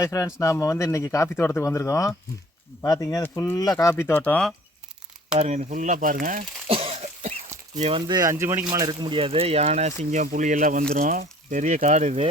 Hi friends, நாம் வந்து இன்றைக்கி காஃபி தோட்டத்துக்கு வந்திருக்கோம். பார்த்தீங்கன்னா இது ஃபுல்லாக காஃபி தோட்டம் பாருங்கள். இது ஃபுல்லாக பாருங்கள். இங்கே வந்து 5 மணிக்கு மேலே இருக்க முடியாது. யானை, சிங்கம், புலி எல்லாம் வந்துடும். பெரிய காடு இது.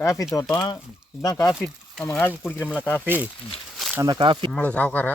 காஃபி தோட்டம் இதுதான். காஃபி நம்ம காஃபி குடிக்கிறோம்ல, காஃபி அந்த காஃபி நம்மள சாவுக்கார.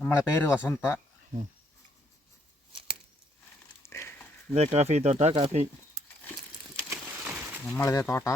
நம்மள பேர் வசந்தா. ಇದೇ ಕಾಫಿ ತೋಟ. ಕಾಫಿ நம்மளದೇ ತೋಟ.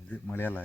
ಇದು ಮಳೆಯಲ್ಲ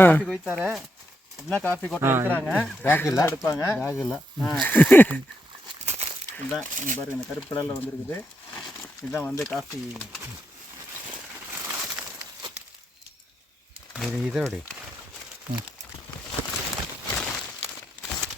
ಕಾಫಿ ಕೊಯ್ತಾರೆ. ಇದನ್ನ ಕಾಫಿ ಕೊಟ್ಟು எடுக்கிறாங்க. பேக் இல்ல, எடுப்பாங்க. பேக் இல்ல. இதுதான் பாருங்க, இந்த கருப்பு கலரில் வந்துருக்குது. இதுதான் வந்து காஃபி. இதோட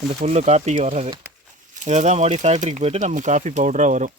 இந்த ஃபுல்லு காஃபிக்கு வர்றது. இதை தான் மறுபடியும் ஃபேக்ட்ரிக்கு போய்ட்டு நம்ம காஃபி பவுடராக வரும்.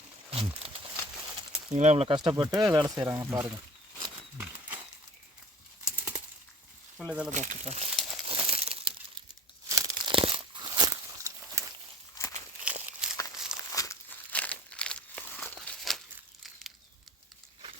நீங்களாம் இவ்வளோ கஷ்டப்பட்டு வேலை செய்கிறாங்க பாருங்கள். ஃபுல் இதெல்லாம் தோசைக்கா.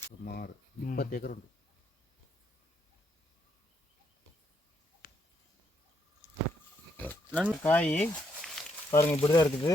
சுமார் 20 ஏக்கர் உண்டு. காய் பாருங்கள், இப்படி தான் இருக்குது.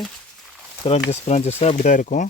பிரான்ச்சஸாக அப்படி தான் இருக்கும்.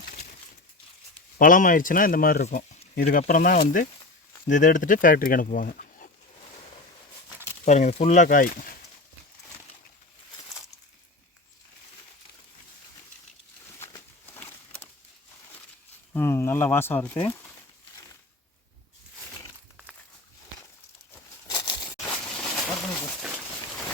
பழம் ஆயிடுச்சுன்னா இந்த மாதிரி இருக்கும். இதுக்கப்புறம் தான் வந்து இந்த இதை எடுத்துகிட்டு ஃபேக்ட்ரிக்கு அனுப்புவாங்க. பாருங்கள், இது ஃபுல்லாக காய். நல்லா வாசம் வருது.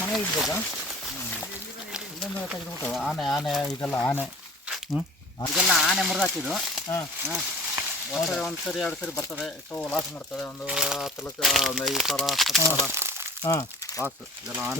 ಮನೆ ಇರ್ಬೇಕಾ? ಇಲ್ಲೊಂದು ತೆಗೆದುಬಿಟ್ಟು ಆನೆ ಇದೆಲ್ಲ ಆನೆ. ಇದೆಲ್ಲ ಆನೆ ಮುರಿದು ಹಾಕಿದ್ದು. ಒಂದ್ಸರಿ 2 ಸರಿ ಬರ್ತದೆ. ಲಾಸ್ ಮಾಡ್ತದೆ. ಒಂದು 10 ಲಕ್ಷ, ಒಂದು 5,000, 10,000 லாஸ்.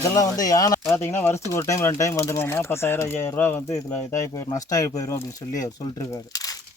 இதெல்லாம் வந்து யானை பார்த்தீங்கன்னா வருஷத்துக்கு ஒரு டைம் 2 டைம் வந்துடுவாங்க. 10,000, 5,000 ரூபா வந்து இதில் இதாகி போயிடும், நஷ்டம் ஆகி போயிடும் அப்படின்னு சொல்லி அவர் சொல்லிட்டு இருக்காரு.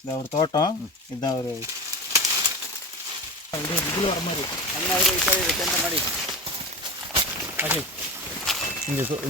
இந்த ஒரு தோட்டம் இதுதான். ஒரு இதில் வர மாதிரி என்ன மாதிரி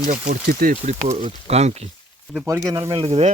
இங்கே பிடிச்சிட்டு இப்படி காமிக்கி இது பொறிக்கிற நிலைமையில் இருக்குது.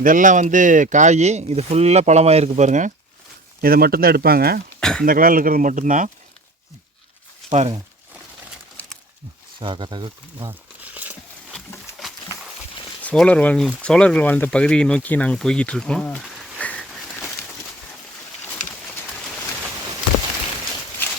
இதெல்லாம் வந்து காய். இது ஃபுல்லாக பழமாக இருக்குது பாருங்கள். இதை மட்டும்தான் எடுப்பாங்க. இந்த கலரில் இருக்கிறது மட்டும்தான் பாருங்கள். சோழர்கள் வாழ்ந்த பகுதியை நோக்கி நாங்கள் போய்கிட்டு இருக்கோம்.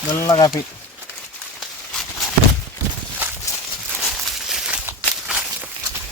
நல்ல காஃபி.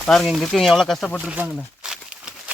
பாருங்கள், இங்கே இருக்கவங்க எவ்வளோ கஷ்டப்பட்டுருப்பாங்கண்ணே.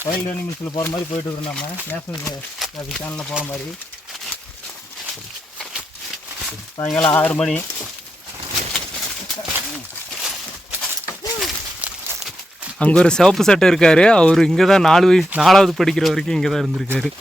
வைல்டு அனிமல்ஸில் போகிற மாதிரி போயிட்டு இருக்கிறோம். நம்ம நேஷ்னல் ஜியோகிராஃபி சேனலில் போகிற மாதிரி. சாயங்காலம் 6 மணி. அங்கே ஒரு சிவப்பு சட்டை இருக்காரு. அவர் இங்கே தான் 4வது படிக்கிற வரைக்கும் இங்கே தான் இருந்திருக்காரு.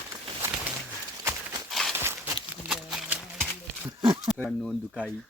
ಹಣ್ಣು ಒಂದು ಕಾಯಿ.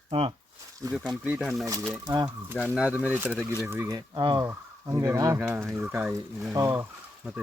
ಇದು ಕಂಪ್ಲೀಟ್ ಹಣ್ಣಾಗಿದೆ. ಇದು ಹಣ್ಣಾದ ಮೇಲೆ ಈ ಥರ ತೆಗಿಬೇಕು ಹೀಗೆ. ಇದು ಕಾಯಿ. ಮತ್ತೆ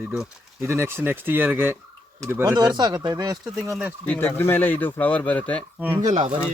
ಇದು ನೆಕ್ಸ್ಟ್ ಇಯರ್ಗೆ ಇದು ಬರುತ್ತೆ. ವರ್ಷ ಆಗುತ್ತೆ. ಇದು ಎಷ್ಟು ತಿಂಗಳು ಇದು ತೆಗೆದ ಮೇಲೆ ಇದು ಫ್ಲವರ್ ಬರುತ್ತೆ. ಹಿಂಗಲ್ಲ ಬರೀ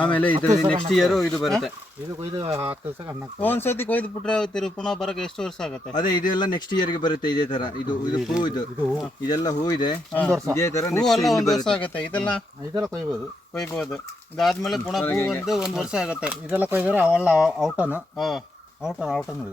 ಆಮೇಲೆ ಇದರಲ್ಲಿ ನೆಕ್ಸ್ಟ್ ಇಯರ್ ಇದು ಬರುತ್ತೆ. ಇದು ಕೊಯ್ದು 10 ವರ್ಷ ಹಣ್ಣು ಒಂದ್ಸತಿ ಕೊಯ್ದು ಬಿಟ್ರೆ ಪುನಃ ಬರೋಕೆ ಎಷ್ಟು ವರ್ಷ ಆಗುತ್ತೆ? ಅದೇ ಇದೆಲ್ಲ ನೆಕ್ಸ್ಟ್ ಇಯರ್ಗೆ ಬರುತ್ತೆ. ಇದೇ ತರ ಇದು ಹೂ. ಇದೆಲ್ಲ ಹೂ ಇದೆ. ಇದೇ ತರ ಒಂದು ವರ್ಷ ಆಗುತ್ತೆ. ಇದೆಲ್ಲ ಕೊಯ್ಬೋದು. ಇದಾದ್ಮೇಲೆ ಪುನಃ ಹೂ ಒಂದು 1 ವರ್ಷ ಆಗುತ್ತೆ. ಇದೆಲ್ಲ ಕೊಯ್ದರೆ ಅವೆಲ್ಲ ಔಟನ್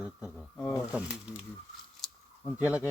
ಇರ್ತದೆ. ಒಂದು ಚೀಲಕ್ಕೆ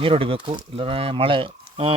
ನೀರು ಹೊಡಿಬೇಕು, ಇಲ್ಲ ಮಳೆ.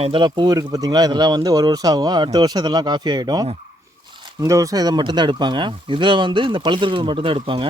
இதெல்லாம் பூ இருக்குது பார்த்தீங்களா? இதெல்லாம் வந்து 1 வருஷம் ஆகும். அடுத்த வருஷம் இதெல்லாம் காஃபி ஆகிடும். இந்த வருஷம் இதை மட்டும்தான் எடுப்பாங்க. இதில் வந்து இந்த பழுத்துருக்கிறது மட்டும்தான் எடுப்பாங்க.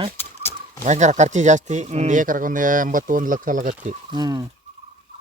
ಭಯಂಕರ ಖರ್ಚು ಜಾಸ್ತಿ. ಒಂದು ಏಕರಕ್ಕೆ ಒಂದು 81 ಲಕ್ಷ ಎಲ್ಲ ಖರ್ಚು.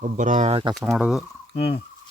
ಒಬ್ಬರ ಕೆಲಸ ಮಾಡೋದು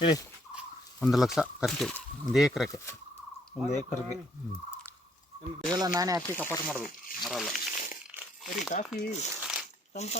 ಹೇಳಿ 1 ಲಕ್ಷ ಖರ್ಚು ಒಂದು ಏಕರಕ್ಕೆ. ಇದೆಲ್ಲ ನಾನೇ ಹಚ್ಚಿ ಕಪಾಟ್ ಮಾಡೋದು, ಬರಲ್ಲ. ಸರಿ, ಕಾಫಿ ಸ್ವಲ್ಪ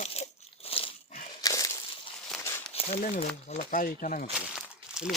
ಅಲ್ಲೇನಿದೆ ಎಲ್ಲ ಕಾಯಿ ಚೆನ್ನಾಗಂತಲ್ಲ. ಇಲ್ಲಿ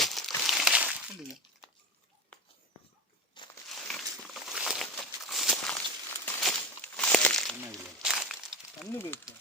ಹಣ್ಣು ಬೇಕು.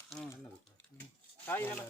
ಕಾಯಿ ಎಲ್ಲ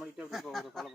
பண்ணிட்டு அப்படி போகுது ஃபாலோ.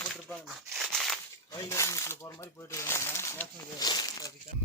போட்டிருப்பாங்க வயல் போகிற மாதிரி போயிட்டு நேஷனல்.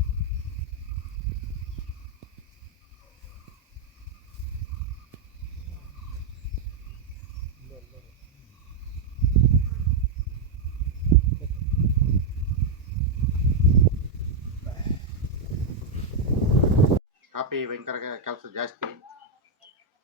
ಕಾಫಿ ಭಯಂಕರ ಕೆಲಸ ಜಾಸ್ತಿ,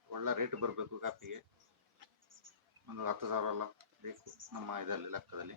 ಒಳ್ಳೆ ರೇಟ್ ಬರಬೇಕು ಕಾಫಿಗೆ. ಒಂದು 10,000 ಎಲ್ಲ ಬೇಕು ನಮ್ಮ ಇದರಲ್ಲಿ ಲೆಕ್ಕದಲ್ಲಿ.